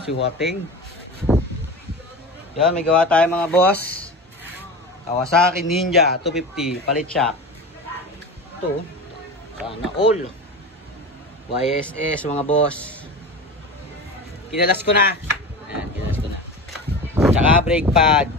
Si Wating. Yan, may gawa tayo mga boss. Kawasaki Ninja 250 palit shock. Ito, sana all. YSS mga boss. Kinalas ko na. Ayan, kinalas ko na. Tsaka brake pad.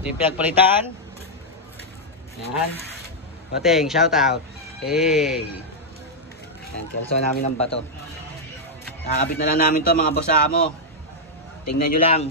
Ito yung pinagpalitan. Ayan. Wating, shout out. Hey. Ayan, kinalaso namin ng bato. Nakakabit na lang namin to mga boss amo. Tingnan nyo lang.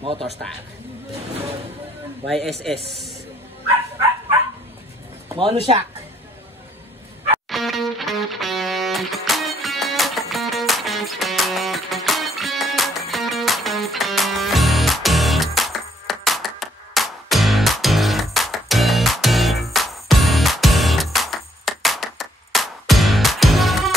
Motor stock YSS Mono shock.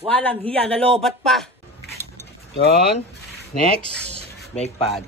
Walang hiya, nalobat pa. Yun. Next, brake pad.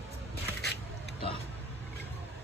Ito.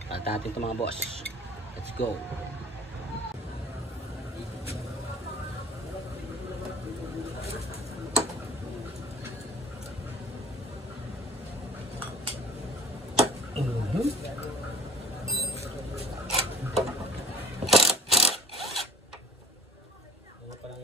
Palit natin ito mga boss. Let's go.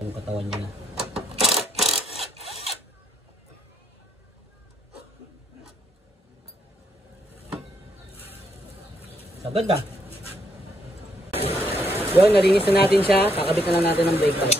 Yung katawan niya na. Sabad ba? Yun, nalinis na natin siya. Kakabit na lang natin ng brake pad.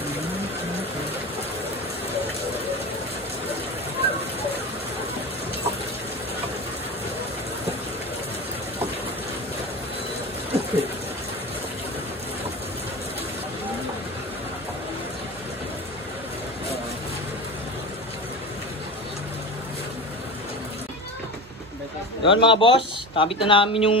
Yun mga boss, kabit na namin yung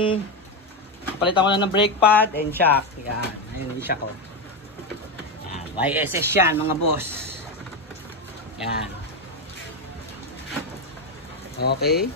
palitan ko na ng brake pad and shock. Yan, ayun yung shock ko. Yan, YSS yan mga boss. Yan. Okay.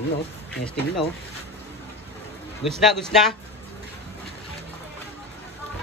Yun o, nesting yun o. Goods na, goods na.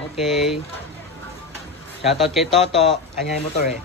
Okay. Shoutout kay Toto, kanya yung motor eh.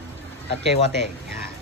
At kay Wating. Yan.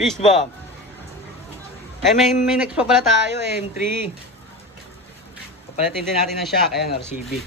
Peace bomb. Eh may next pa pala tayo eh, M3. Papalitin din natin ng shock. Ayan, RCB.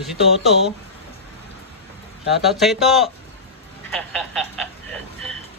Si Toto. Shoutout sa ito.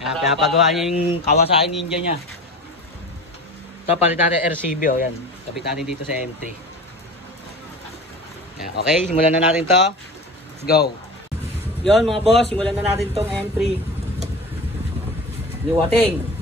Pinapagawa niya yung Kawasaki Ninja niya. Ito, palit natin RCB. O, yan. Kapit natin dito sa M3. Ayan, okay, simulan na natin to. Let's go. Yun mga boss, simulan na natin tong M3. Liwating.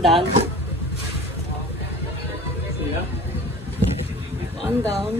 Pandan. Pandan.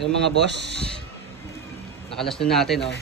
Yung mga boss, nakalas na natin oh.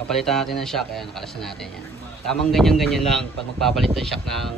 Papalitan natin ng shock, ayan, nakalas na natin yan. Tamang ganyan-ganyan lang pag magpapalit ng shock ng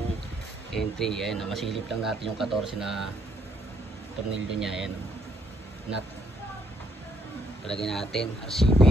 entry, ayan, masilip lang natin yung 14 na tornilyo niya, ayan, nut. Palagay natin, RCB.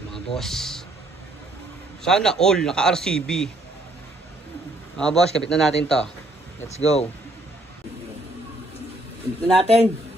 Yung mga boss. Sana all naka RCB. Mga boss, kabit na natin to. Let's go. Kabit na natin.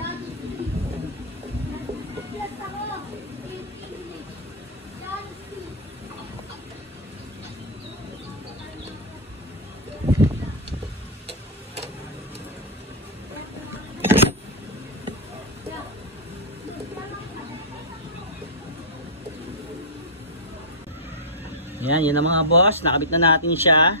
Yan, yan ang mga boss. Nakabit na natin siya.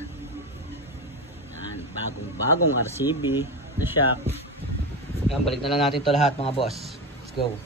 Yan, bagong RCB na shock. Yan, balik na lang natin ito lahat mga boss. Let's go.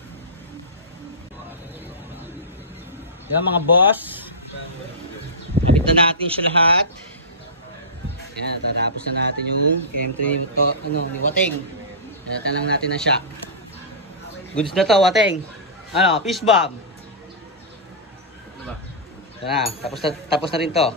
Yan mga boss. Nakabit na natin siya lahat. Yan, tatapos na natin yung M3 to, ni Wating. Nalatan lang natin ng shock. Goods na to, Wating. Ano, peace bomb. Na, tapos na rin to.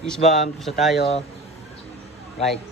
Peace bomb, tapos na tayo. Right.